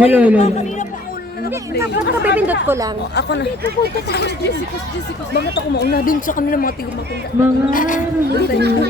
Hello, hello. Kapipindot ko lang. Ako na. Jessica. Bakit ako mauna din sa kanila mga tigumaganda? Mga kayo.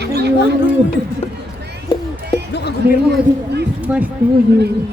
Merry Christmas to you.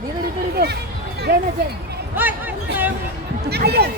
Dito. Diyan na dyan. Ayun.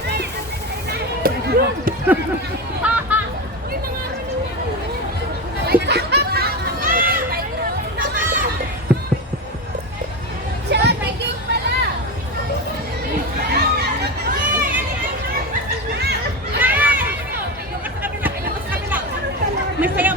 May sayaw.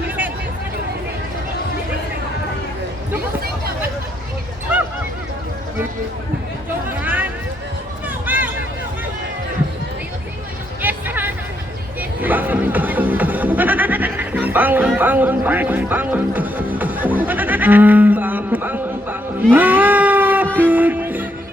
Bakit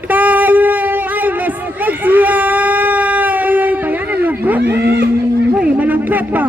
tayo ay nasasyaw? Bayan ang lungkot. Hoy, malungkot pa.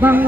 Bang.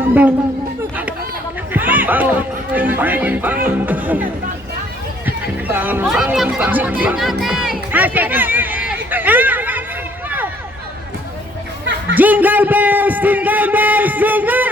Jingle bells, jingle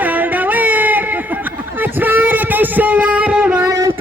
all the way. It's fun, it is so world.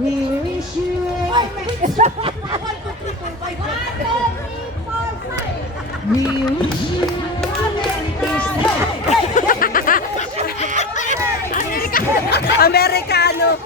We wish you Amerikano.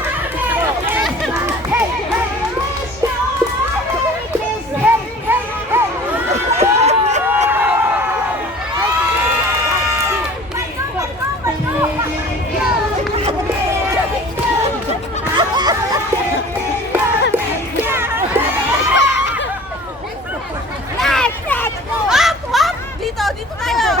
Dito tayo.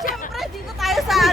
Siyempre, dito tayo sa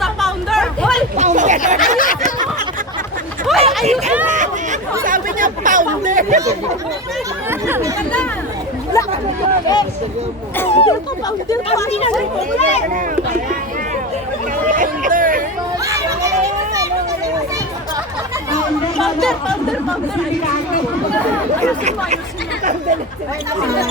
sa founder. Hoy, founder. Hoy, ayun ka. Sabi niya founder. Founder.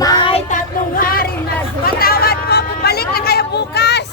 May tatlong hari na Patawad po, bumalik na kayo bukas.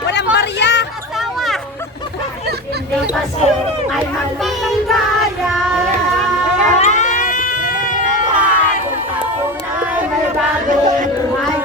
Walang barya. asawa. Hindi kasi ay magbigaya. Bagong taon ay may bagong buhay.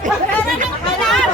Pera ng pilar!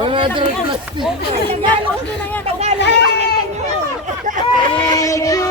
Wala direct plastic. Yan, okay na yan. Tagalog. Thank you.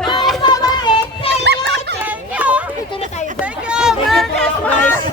Bye, bye-bye. Thank you. Ito na tayo. Thank you. Merry Christmas.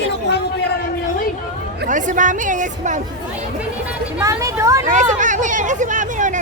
Kinukuha mo pera ng minahoy. Oh, si Mami, ayan si Mami. Si Mami doon. Ay, si Mami, ayan si Mami. Oh,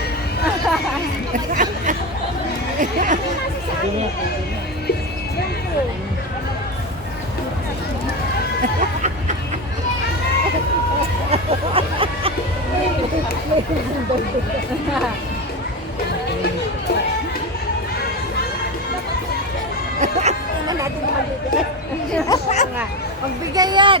Magbigay yan.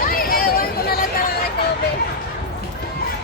Ay, ewan ko na lang talaga kay Kobe.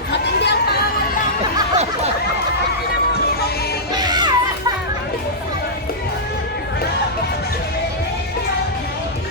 Matindi ang pangalan lang.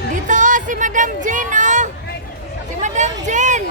Dito oh, si Madam Jane oh. Si Madam Jane.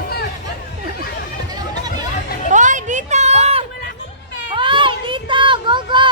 Hoy, dito oh. Hoy, dito. Go, go.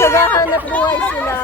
Naghahanap buhay sila.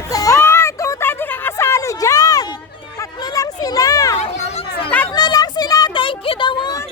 Hoy! Tuta, di ka kasali dyan! Tatlo lang sila! Tatlo lang sila! Thank you, Dawon!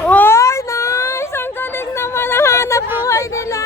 Oy, nice! Ang galing naman ang hanap buhay nila!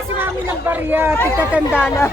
si Mami ng barya, titatanda na.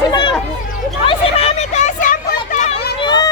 Si Mami! Ay, si Mami Tessie! Ang punta niyo!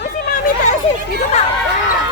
Ay, si Mami Tessie! Dito tayo!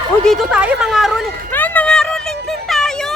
Uy, dito tayo, mga ruling! Han, mga ruling din tayo!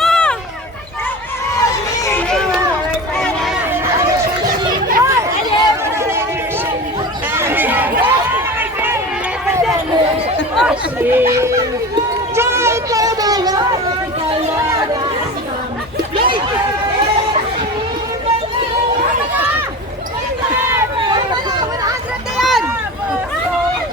Joy to the Lord, the Lord has come.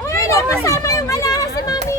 Uy, napasama yung alahas si Mami.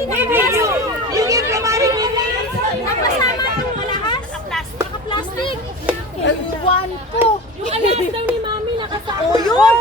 Napasama yung alahas? Naka-plastic. Ewan ko. Yung alahas daw ni Mami nakasama. Oh, yun!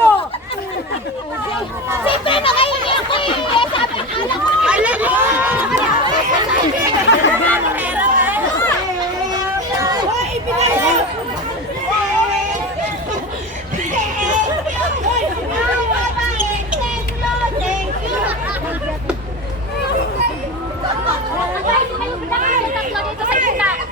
Siyempre, nakahingi ako eh. Sabi, alam ko. Alam ko.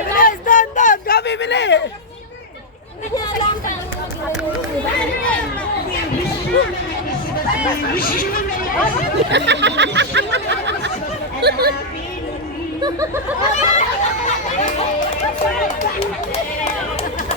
Bilis, doon, kami bili.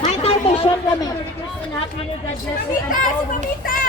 May invitation kami. Mamita! Si Mamita!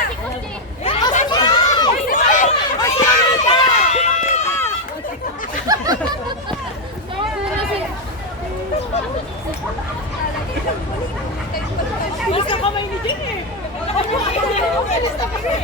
Bilis na kamay ni Jen eh. Bilis na kami.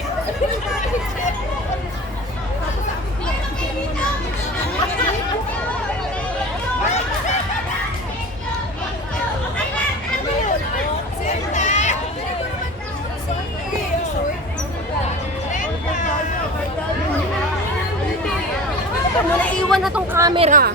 Naiwan na tong camera.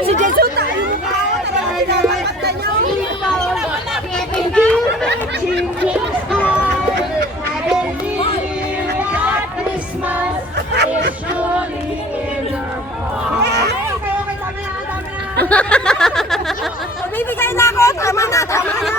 Si Jesus tayo mukha. Thank you, Magbibigay na ako. Tama na, tama na.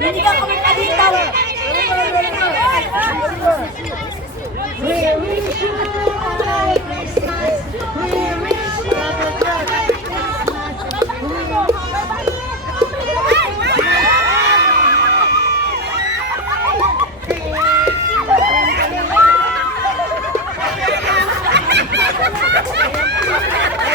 Binigyan kami palitaw.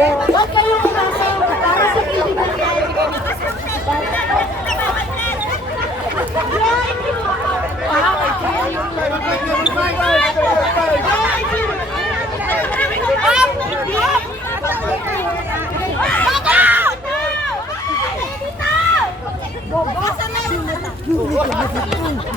Huwag kayong umasa para sa kaibigan.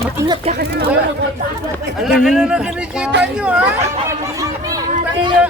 Mag-ingat ka kasi na wala. Ang laki na nakikita nyo, ha? Kaya...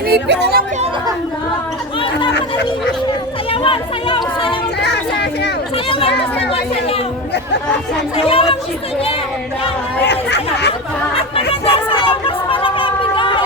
Inipit na lang po. Sayawan, sayaw, sayaw. Sayawan, gusto niya, sayaw. Sayawan, gusto niya. At maganda, sayaw, mas malaki ang bigay.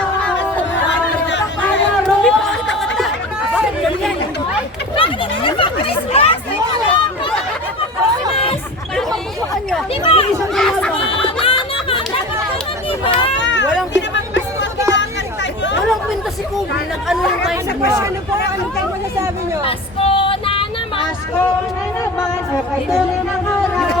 Walang kwenta si Kubi. Nag-ano lang tayo sa Ano po, anong kayo masasabi nyo? Pasko na naman. Pasko na naman. Ito na ng araw.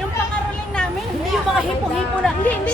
Yung pangaroling namin. Hindi yung mga hipo-hipo na. Hindi.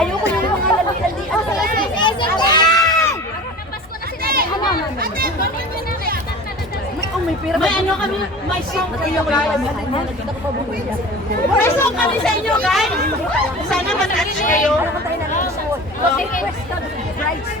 Ayoko yung mga lali-lali. May pera. May ano kami, may song kayo guys. May song kami sa inyo, guys. Sana manalig kayo. Ano ba tayo na lang sa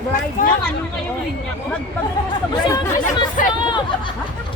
brides. Anong kayong linya ko? Mag-request ka brides. Christmas ko!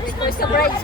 Request ka brides.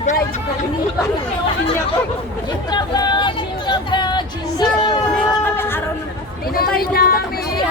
Jingle bell, jingle bell, jingle bell. Tinatay namin.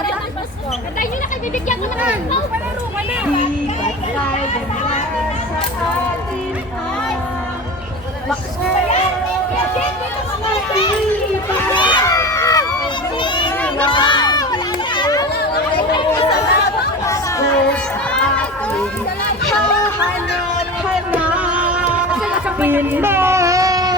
Katay nyo na kayo, bibigyan ko na kayo. Palaro ka na.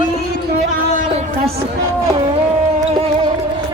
Dito ang kasko,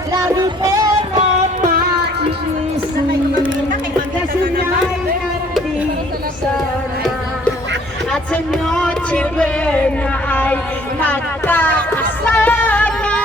lagi po na maiisip, kasi na'y nandito sana, at sa noche si Buena ay nagkakasama.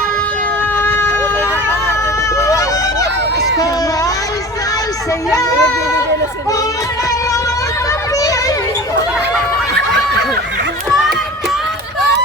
Pasko ay saya, kung ngayon sabihin ko.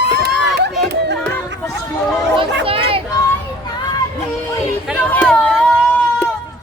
Kapit ng Pasko,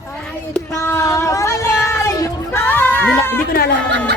kahit pa malayo na. Hindi ko na alam.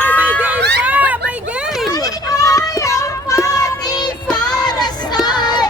May game ka! May game! Ayaw pati para sa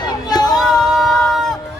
inyo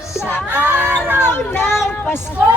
sa araw ng Pasko.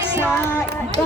Sa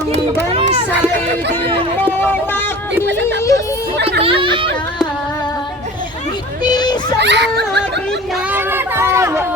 ibang bansa'y di mo makikita ngiti sa labi ng tawa.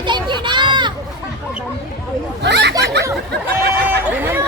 Thank you na!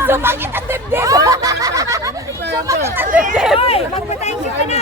Sumakit ang dibdib! Sumakit ang dibdib! Magpa-thank you ka na!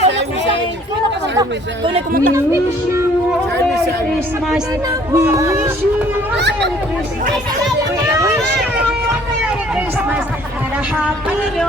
Tunay kumanta. We wish you a Merry Christmas. We wish you a Merry Christmas. We wish you a Merry Christmas and a Happy New Year.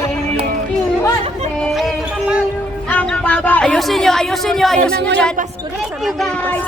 Thank you, thank you. Ang baba. Ayusin nyo dyan. Thank you guys.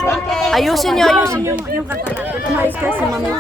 Ayusin nyo. Yung kanta na. Tumayos ka si Mami.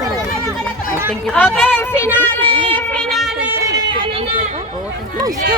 Thank you. Okay, finale! Finale! Ano na? Nice ka.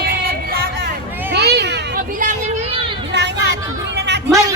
Bing! O, bilangin mo yan. Bilangin. Bili na natin. May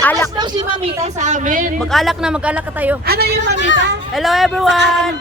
Alak. request daw si Mamita sa amin. Mag-alak ka tayo. Ano yung Mamita? Hello everyone!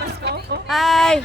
Hi!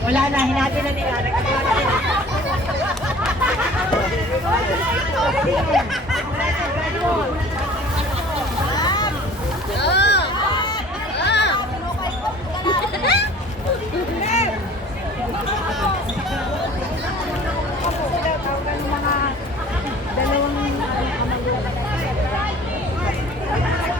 Wala na, hinati na nila.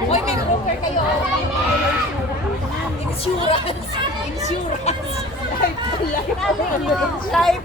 Hoy, may broker kayo. Insurance. Insurance. Life.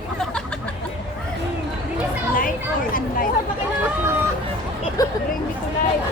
Life or unlife? Bring me to life.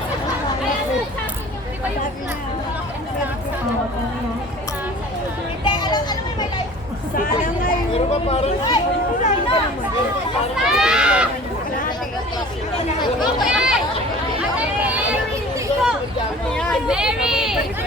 Hindi, alam mo may life. Sana may... Pero ba parang... Merry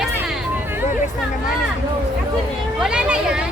Christmas! Wala na yan?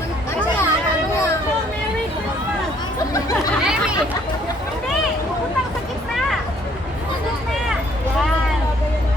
Merry! Hindi! Utang sa gitna! Sa gitna! Yan!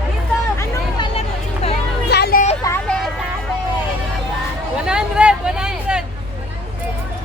Dito! Anong palaruin ba? Sale! 100! Merry!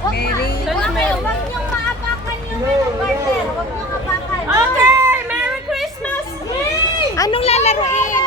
Huwag niyong maapakan yung partner! Huwag niyong apakan! Okay! Merry Christmas! Anong lalaruin?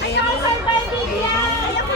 Ayaw ko surviving yan. Ayaw ko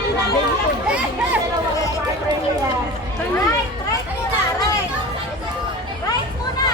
Right muna! Right muna!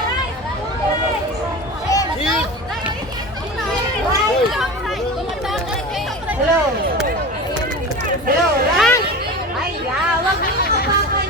Hello. Hello. Ay, wag mo apakan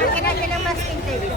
yung kinagyan ng masking tape.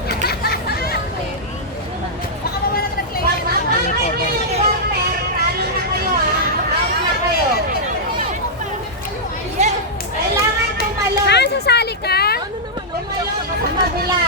Kailangan tumalon. Saan sasali ka? Tumalon sa kabila.